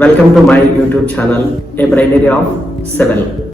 Welcome to my YouTube channel, A Binary of Civil.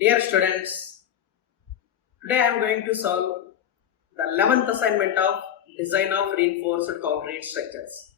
Dear students, today I am going to solve the 11th assignment of Design of Reinforced Concrete Structures.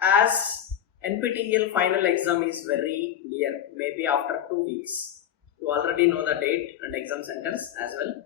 As NPTEL final exam is very near, maybe after 2 weeks. You already know the date and exam centers as well.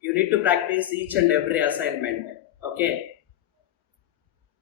You need to practice each and every assignment. Okay.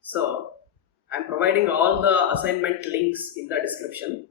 So, I am providing all the assignment links in the description.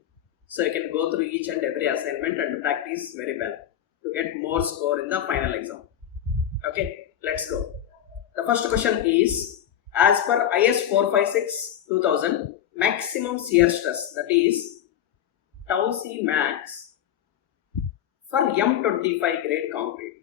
So, you can go through each and every assignment and practice very well to get more score in the final exam. Okay, let's go. The first question is, as per IS 456-2000, maximum shear stress, that is tau C max for M25 grade concrete.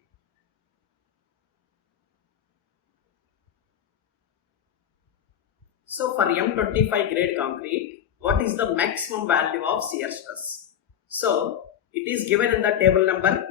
So for M25 grade concrete, what is the maximum value of shear stress? So it is given in the table number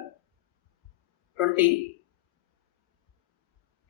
20.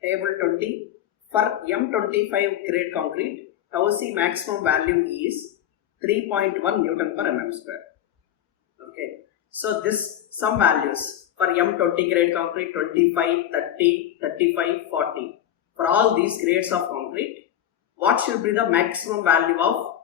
Table 20. For M25 grade concrete, tau C maximum value is 3.1 Newton per mm square. Okay. So this some values for M20 grade concrete, 25, 30, 35, 40. For all these grades of concrete, what should be the maximum value of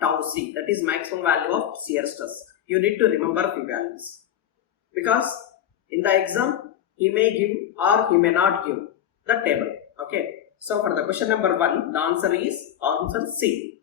tau C, that is maximum value of shear stress? You need to remember few values, because in the exam he may give or he may not give the table. Okay, so for the question number 1, the answer is answer C.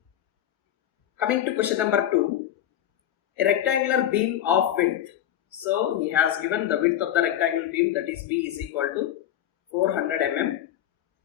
Coming to question number 2, a rectangular beam of width. So he has given the width of the rectangular beam, that is B is equal to 400 mm,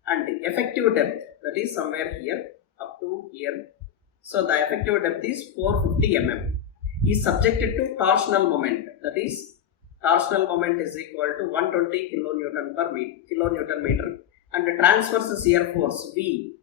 and the effective depth, that is somewhere here up to here. So the effective depth is 450 mm. Is subjected to torsional moment, that is torsional moment is equal to 120 kilonewton meter, and the transverse shear force V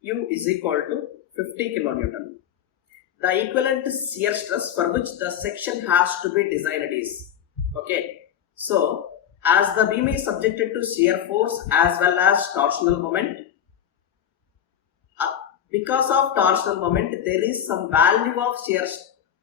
U is equal to 50 kilonewton. The equivalent shear stress for which the section has to be designed is, okay, so as the beam is subjected to shear force as well as torsional moment, because of torsional moment there is some value of shear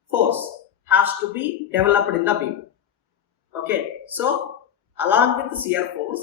force has to be developed in the beam. Okay, so along with shear force,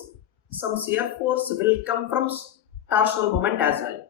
some shear force will come from torsional moment as well.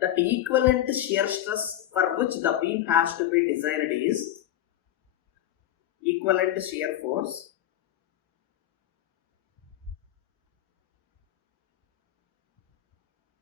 That equivalent shear stress for which the beam has to be designed is equivalent shear force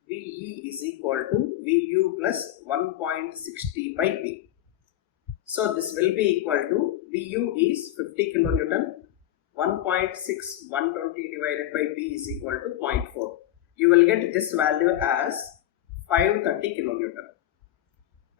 VE is equal to VU plus 1.60 by B. So this will be equal to VU is 50 kilonewton, 1.6 120 divided by B is equal to 0.4. You will get this value as 530 kilonewton.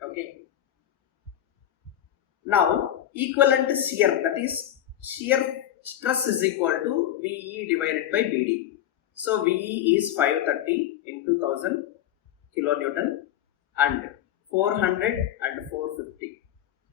Okay. Now equivalent shear, that is shear stress is equal to VE divided by BD. So VE is 530 into 1000 kilonewton and 400 and 450.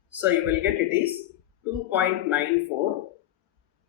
So you will get it is 2.94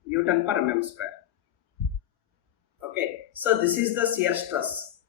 Newton per mm square. Okay. So this is the shear stress.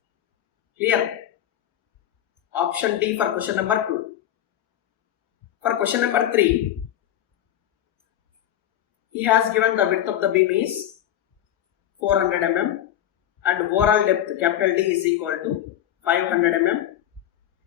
Clear? Option D for question number 2. For question number 3, he has given the width of the beam is 400 mm. And overall depth capital D is equal to 500 mm,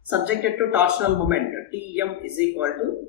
subjected to torsional moment TM is equal to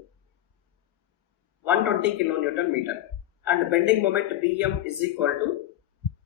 120 kilonewton meter, and bending moment BM is equal to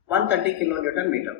130 kilonewton meter.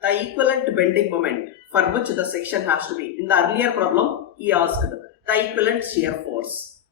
The equivalent bending moment for which the section has to be, in the earlier problem he asked the equivalent shear force.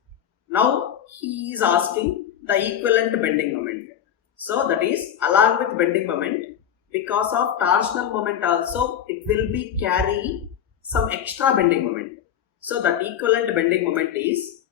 Now he is asking the equivalent bending moment. So that is along with bending moment, because of torsional moment also it will be carry some extra bending moment. So that equivalent bending moment is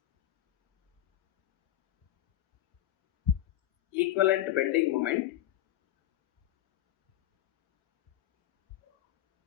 equivalent bending moment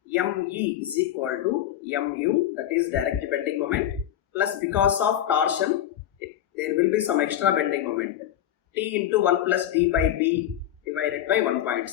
ME is equal to MU, that is direct bending moment, plus because of torsion there will be some extra bending moment T into 1 plus D by B divided by 1.7.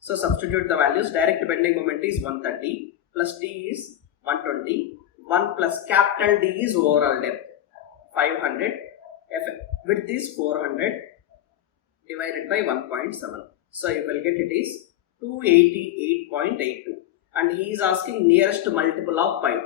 So substitute the values. Direct bending moment is 130 plus D is 120. 1 plus capital D is overall depth 500. Width is 400 divided by 1.7. So you will get it is 288.82. And he is asking nearest multiple of pi,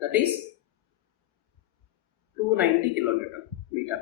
that is 290 kilonewton meter.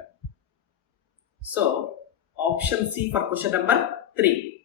So option C for question number 3.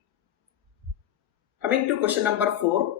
Coming to question number 4.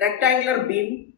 Rectangular beam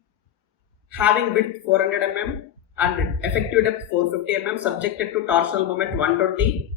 having width 400 mm and effective depth 450 mm subjected to torsional moment 120,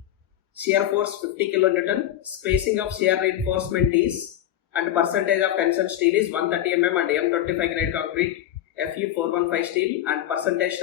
shear force 50 kilonewton, spacing of shear reinforcement is, and percentage of tension steel is 130 mm and M25 grade concrete Fe415 steel, and percentage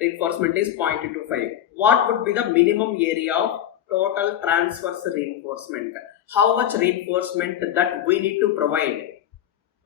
reinforcement is 0.25. What would be the minimum area of total transverse reinforcement? How much reinforcement that we need to provide?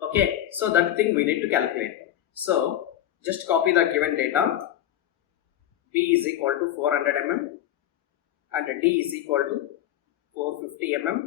Okay, so that thing we need to calculate. So just copy the given data. B is equal to 400 mm and D is equal to 450 mm.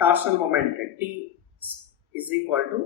Torsional moment T is equal to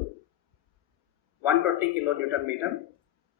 120 kilonewton meter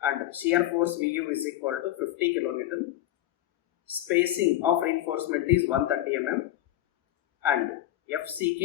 and shear force Vu is equal to 50 kilonewton. Spacing of reinforcement is 130 mm and FCK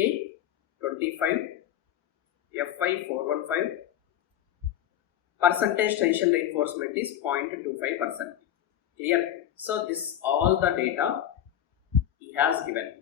25, Fi 415. Percentage tension reinforcement is 0.25%. Clear? So this all the data he has given.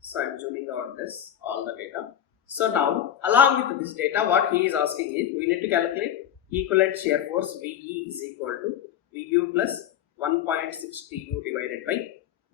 So I am zooming out this all the data. So now along with this data, what he is asking is we need to calculate equivalent shear force VE is equal to VU plus 1.6 TU divided by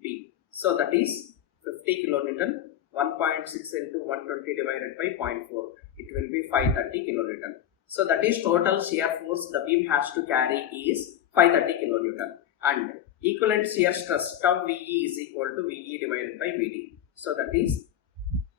B. So that is 50 kilonewton. 1.6 into 120 divided by 0.4, it will be 530 kilonewton. So that is total shear force the beam has to carry is 530 kilonewton, and equivalent shear stress tau VE is equal to VE divided by VD. So that is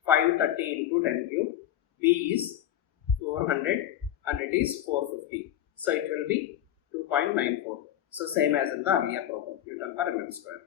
530 into 10 cube. B is 400 and it is 450. So it will be 2.94. So same as in the earlier problem, Newton per mm square.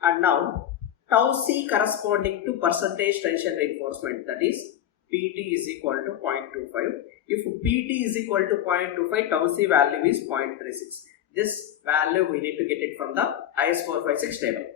And now tau C corresponding to percentage tension reinforcement, that is PT is equal to 0.25. If PT is equal to 0.25, tau C value is 0.36. This value we need to get it from the IS 456 table.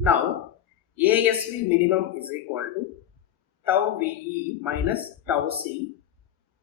Now ASV minimum is equal to tau VE minus tau C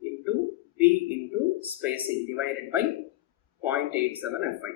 into B into spacing divided by 0.87 Fi.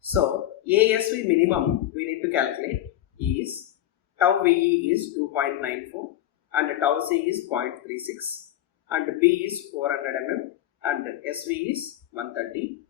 So ASV minimum we need to calculate is tau VE is 2.94 and tau C is 0.36 and B is 400 mm and SV is 130,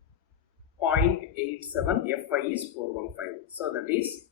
0.87 Fi is 415. So that is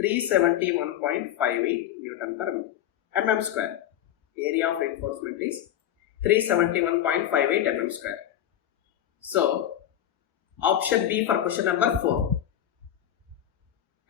371.58 Newton per mm square. Area of reinforcement is 371.58 mm square. So option B for question number 4.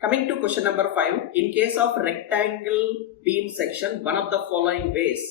Coming to question number 5, in case of rectangle beam section, one of the following ways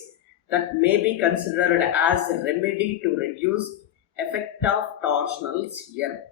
that may be considered as remedy to reduce effect of torsional shear.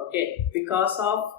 Okay, because of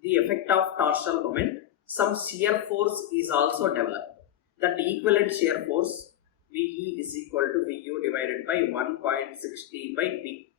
the effect of torsional moment, some shear force is also developed. That equivalent shear force VE is equal to VU divided by 1.60 by B.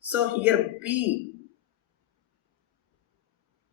So here B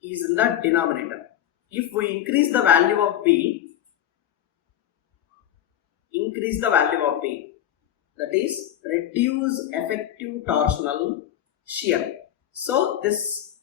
is in the denominator. If we increase the value of B, that is reduce effective torsional shear. So this,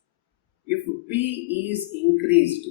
if B is increased,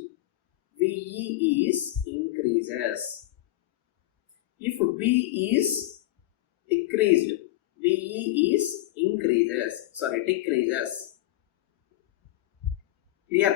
VE is increases. If B is decreased, VE is decreases. Clear?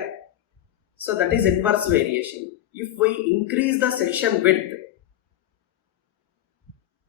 So that is inverse variation. If we increase the section width,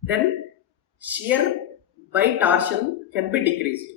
then shear by torsion can be decreased.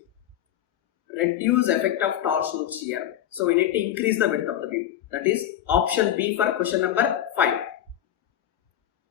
Reduce effect of torsional shear. So we need to increase the width of the beam. That is option B for question number 5.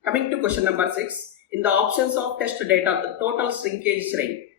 Coming to question number 6. In the options of test data, the total shrinkage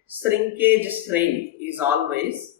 strain is always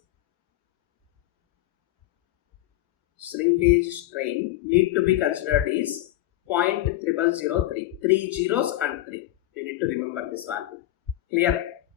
shrinkage strain need to be considered is 0.0003. 3 zeros and 3. You need to remember this value. Clear?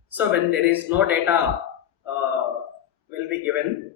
So when there is no data will be given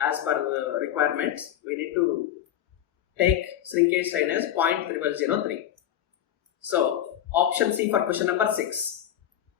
as per the requirements, we need to take shrinkage strain as 0.0003. So option C for question number 6.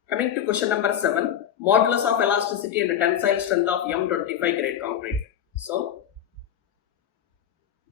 Coming to question number 7, modulus of elasticity and tensile strength of M25 grade concrete. So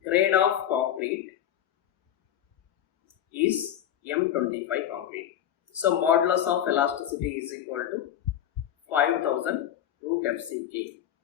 grade of concrete is M25 concrete. So modulus of elasticity is equal to 5000 root FCK.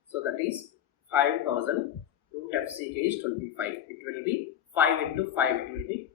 So that is 5000 root FCK is 25. It will be 5 into 5. It will be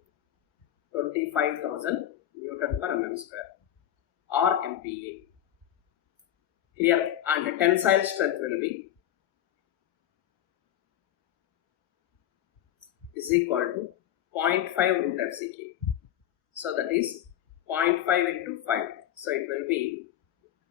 25,000 Newton per mm square or MPa. Clear? And tensile strength will be is equal to 0.5 root FCK. So that is 0.5 into 5. So it will be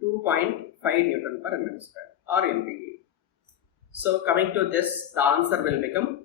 2.5 Newton per mm square or MPa. So coming to this, the answer will become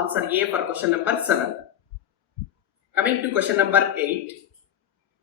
answer A for question number 7. Coming to question number 8.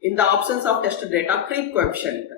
In the absence of test data, creep coefficient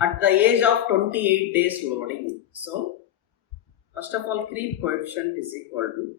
at the age of 28 days loading. So first of all, creep coefficient is equal to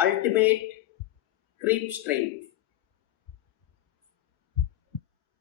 ultimate creep strain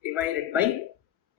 divided by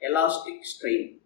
elastic strain.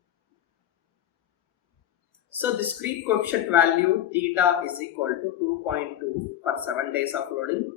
So this creep coefficient value theta is equal to 2.2 for 7 days of loading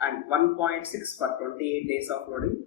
and 1.6 for 28 days of loading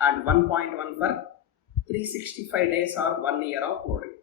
and 1.1 for 365 days or 1 year of loading.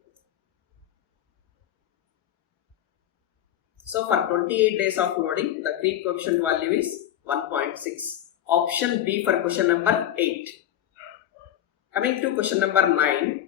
So for 28 days of loading, the creep coefficient value is 1.6. Option B for question number 8. Coming to question number 9.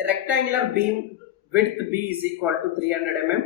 A rectangular beam width B is equal to 300 mm.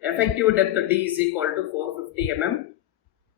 Effective depth D is equal to 450 mm.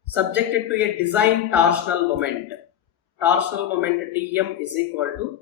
Subjected to a design torsional moment. Torsional moment Tm is equal to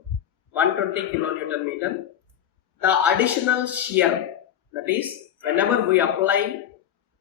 120 kilonewton meter. The additional shear, that is, whenever we apply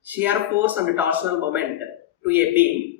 shear force and torsional moment to a beam,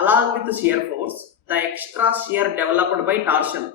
along with the shear force, the extra shear developed by torsion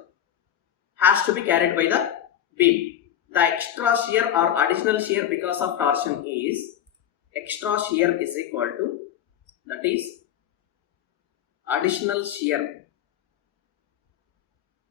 has to be carried by the beam. The extra shear or additional shear because of torsion is extra shear is equal to, that is, additional shear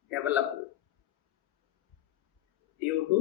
developed due to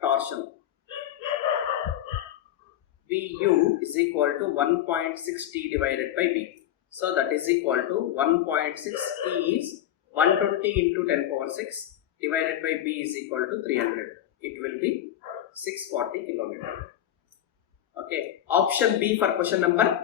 torsion. Vu is equal to 1.6 T divided by B. So that is equal to 1.6 T is 120 into 10 power 6 divided by B is equal to 300. It will be 640 kilometer. Okay. Option B for question number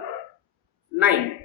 9.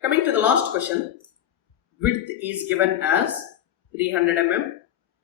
Coming to the last question. Width is given as 300 mm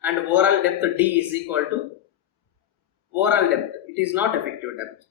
and overall depth D is equal to overall depth. It is not effective depth.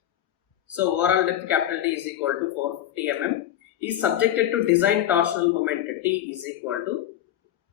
So overall depth capital D is equal to 450 mm is subjected to design torsional moment T is equal to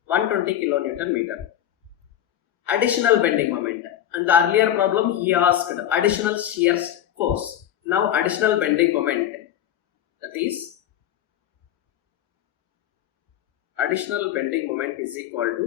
120 kilonewton meter. Additional bending moment. And the earlier problem he asked additional shear force. Now additional bending moment. That is additional bending moment is equal to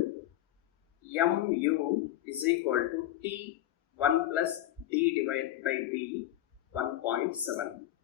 Mu is equal to T1 plus D divided by B 1.7.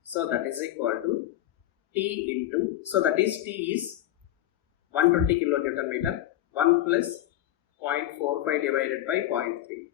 So that is equal to T into, so that is T is 120 kilonewton meter 1 plus 0.45 divided by 0.3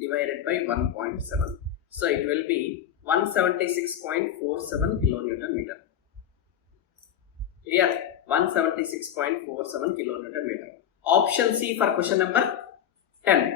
divided by 1.7. So it will be 176.47 kilonewton meter. Here 176.47 kilonewton meter. Option C for question number 10.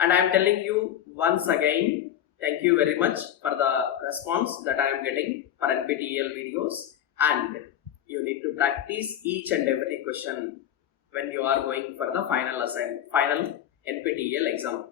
And I am telling you once again, thank you very much for the response that I am getting for NPTEL videos, and you need to practice each and every question when you are going for the final NPTEL exam.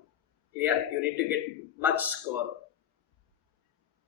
Here you need to get much score.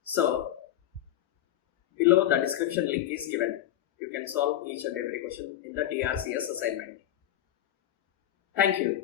So below the description link is given. You can solve each and every question in the TRCS assignment. Thank you.